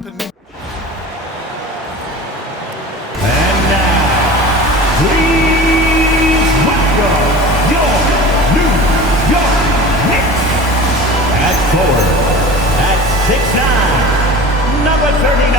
happening. And now, please welcome your New York Knicks. At forward, at 6'9", number 39,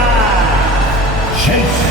Chase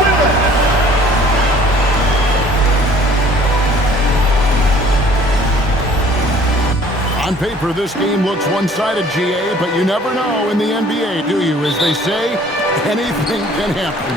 Willis. On paper, this game looks one-sided, GA, but you never know in the NBA, do you? As they say, anything can happen.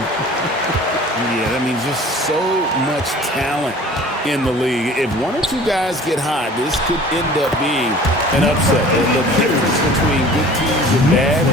Yeah, that means just so much talent in the league. If one or two guys get hot, this could end up being an upset. The difference between good teams and bad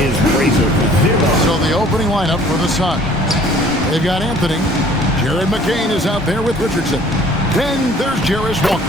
is razor thin. So the opening lineup for the Suns. They've got Anthony. Jared McCain is out there with Richardson. Then there's Jarace Walker.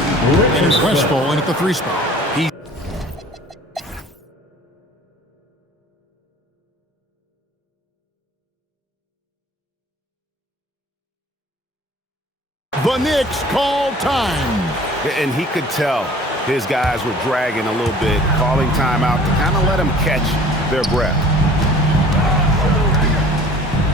And it's Westphal in at the 3 spot. The Knicks call time. And he could tell his guys were dragging a little bit, calling timeout to kind of let them catch their breath.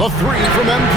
The 3 from MP.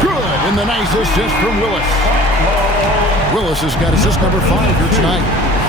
Good, and the nice assist from Willis. Willis has got assist number 5 here tonight.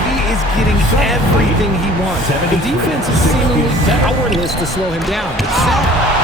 He is getting everything he wants. The defense is seemingly powerless to slow him down.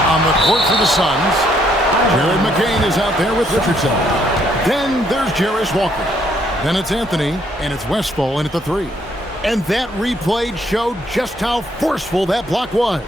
On the court for the Suns, Jared McCain is out there with Richardson. Then there's Jarace Walker. Then it's Anthony, and it's Westphal in at the 3. And that replay showed just how forceful that block was.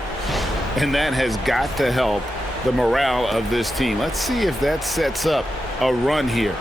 And that has got to help the morale of this team. Let's see if that sets up a run here.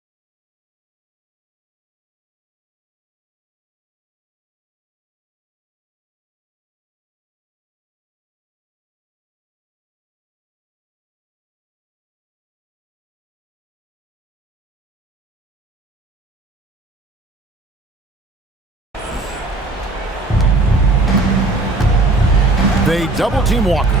They double-team Walker.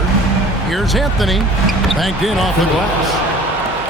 Here's Anthony. Banked in off the glass.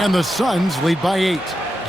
And the Suns lead by 8.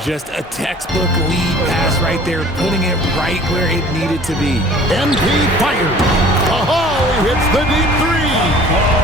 Just a textbook lead pass right there, putting it right where it needed to be. MP fires. Oh, he hits the deep 3.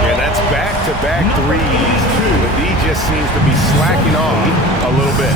Yeah, that's back-to-back threes. But he just seems to be slacking off a little bit.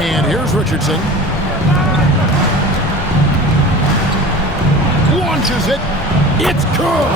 And here's Richardson. Launches it. It's good.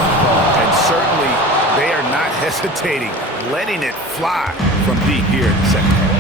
And certainly they are not hesitating, letting it fly from deep here in the second half.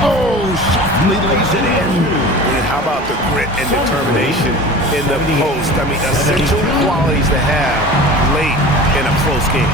Oh, softly lays it in. And how about the grit and determination in the post? I mean, essential qualities to have late in a close game.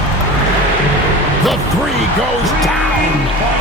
The 3 goes down.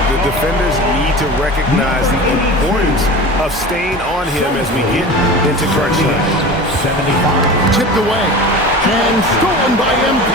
The defenders need to recognize the importance of staying on him as we get into crunch time. 75. Tipped away and stolen by MP.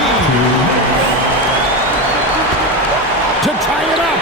To tie it up.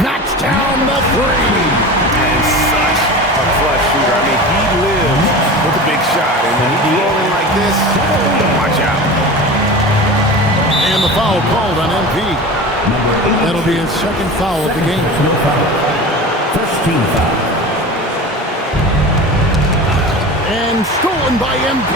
Knocks down the 3. And such a clutch shooter. I mean, he lives with a big shot. And when he's rolling like this, watch out. And the foul called on MP. That'll be his second foul of the game. First team foul. And stolen by MP.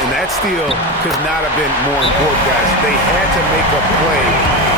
And that steal could not have been more important, guys. They had to make a play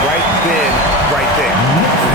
right then, right there.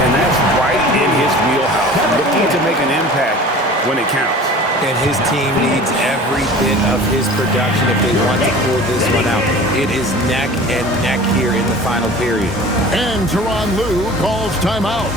And that's right in his wheelhouse. Looking to make an impact when it counts. And his team needs every bit of his production if they want to pull this one out. It is neck and neck here in the final period. And Tyronn Lue calls timeout.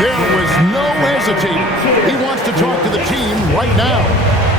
There was no hesitating. He wants to talk to the team right now.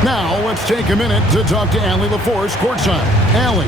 Now, let's take a minute to talk to Allie LaForce courtside. Allie.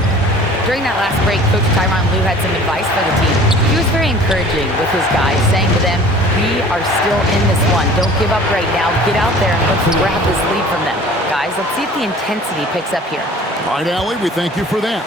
During that last break, Coach Tyronn Lue had some advice for the team. He was very encouraging with his guys, saying to them, we are still in this one. Don't give up right now. Get out there and let's grab this lead from them. Guys, let's see if the intensity picks up here. All right, Allie, we thank you for that.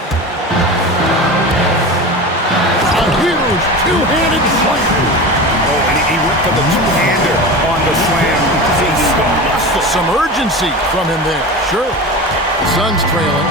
He went for the two-hander on the slam. See some muscle. Some urgency from him there. Sure. The Suns trailing.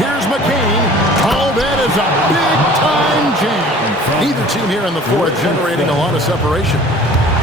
Here's McCain. Oh, that is a big-time jam. Neither team here on the floor generating a lot of separation.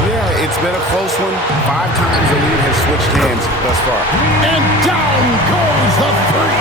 Yeah, it's been a close one. 5 times the lead has switched hands thus far. And down goes the three.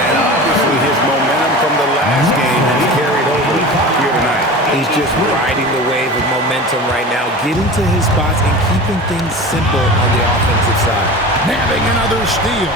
And obviously his momentum from the last game has carried over here tonight. He's just riding the wave of momentum right now, getting to his spots and keeping things simple on the offensive side. Nabbing another steal.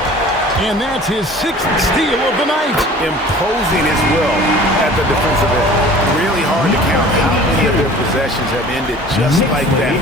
And that's his 6th steal of the night. Imposing his will at the defensive end. Really hard to count how many of their possessions have ended just like that.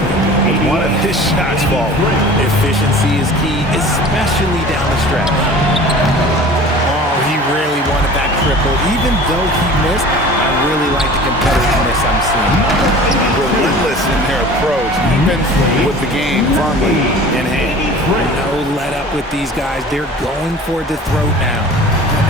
With one of his shots fall. Efficiency is key, especially down the stretch. Oh, he really wanted that triple. Even though he missed, I really like the competitiveness I'm seeing. Relentless in their approach, even with the game firmly in hand. No let up with these guys. They're going for the throat now.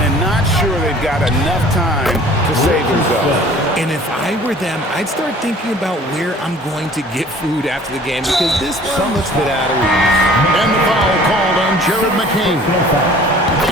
And not sure they've got enough time to save themselves. And if I were them, I'd start thinking about where I'm going to get food after the game because this one looks a bit out of reach. And the foul called on Jared McCain.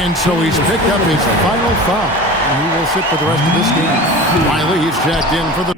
And so he's picked up his final foul. And he will sit for the rest of this game. Riley, he's jacked in for the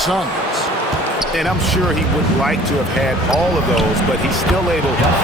Suns. And I'm sure he would like to have had all of those, but he's still able to pass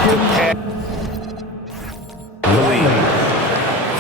the lead.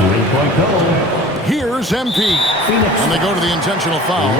3-point goal. Here's MP. And they go to the intentional foul.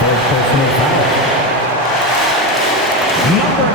First personal foul.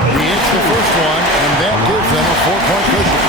He hits the first one, and that gives them a 4-point cushion.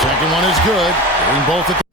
Second one is good. Getting both at the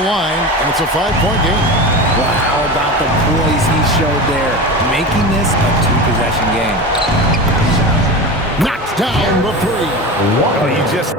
line, and it's a 5-point game. Well, how about the poise he showed there, making this a 2-possession game. Knocks down the three. Oh, you just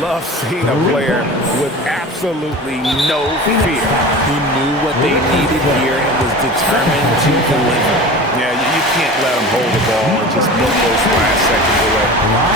love seeing a player with absolutely no fear. He knew what they needed here and was determined to deliver. Yeah, you can't let him hold the ball and just milk those last seconds away.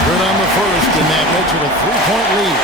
Good on the first, and that makes it a 3-point lead.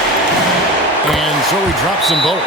And so he drops them both.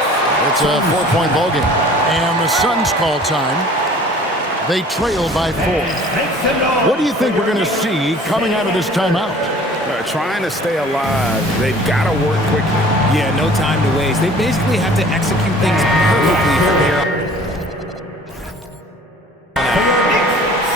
It's a 4-point ball game. And the Suns call time. They trail by 4. What do you think we're going to see coming out of this timeout? Trying to stay alive, they've got to work quickly. Yeah, no time to waste. They basically have to execute things perfectly for their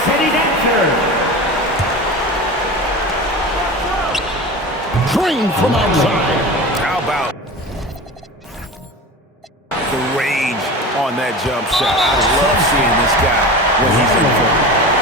City Dancers. Train from outside. How about the range on that jump shot? I love seeing this guy when he's in the floor.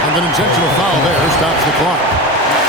And an intentional foul there stops the clock.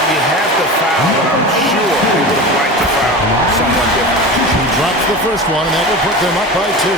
You have to foul, but I'm sure they would have liked to foul someone different. He drops the first one, and that will put them up by 2.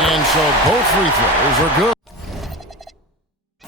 And so both free throws are good.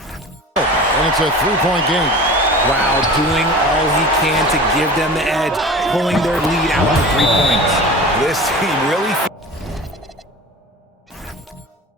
And it's a 3-point game. Wow, doing all he can to give them the edge, pulling their lead out to 3 points. This team really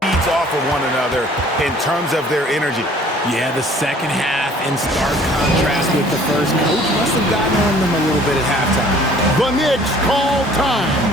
feeds off of one another in terms of their energy. Yeah, the second half in stark contrast with the first. Coach must have gotten on them a little bit at halftime. The Knicks call time.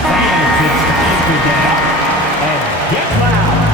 Fans, it's time to get up and get loud.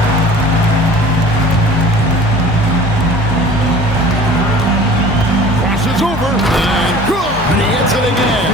Crosses over, and good. And he hits it again.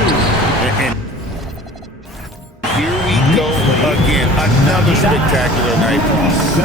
And here we go again. Another spectacular night.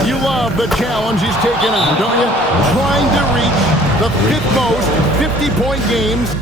You love the challenge he's taken on, don't you? Trying to reach the 5th most 50-point games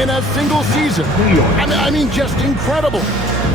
in a single season. I mean, just incredible.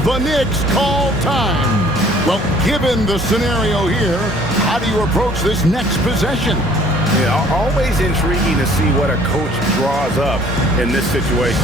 The Knicks call time. Well, given the scenario here, how do you approach this next possession? Yeah, always intriguing to see what a coach draws up in this situation.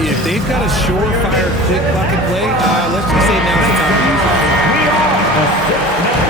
If they've got a surefire quick bucket play, let's just say now's the time to use it. We are the 6-man.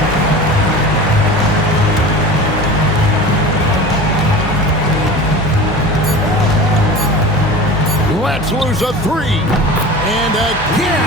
Let's lose a 3. And again,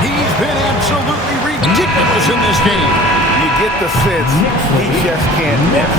he's been absolutely ridiculous in this game. You get the sense he just can't miss.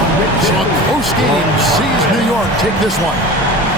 So a close game sees New York take this one.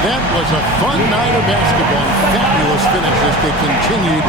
That was a fun night of basketball. Fabulous finish as they continued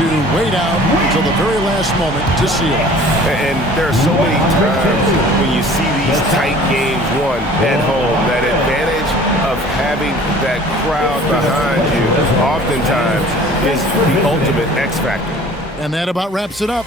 to wait out until the very last moment to seal it. And there are so many times when you see these tight games won at home, that advantage of having that crowd behind you oftentimes is the ultimate X factor. And that about wraps it up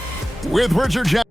with Richard Jackson.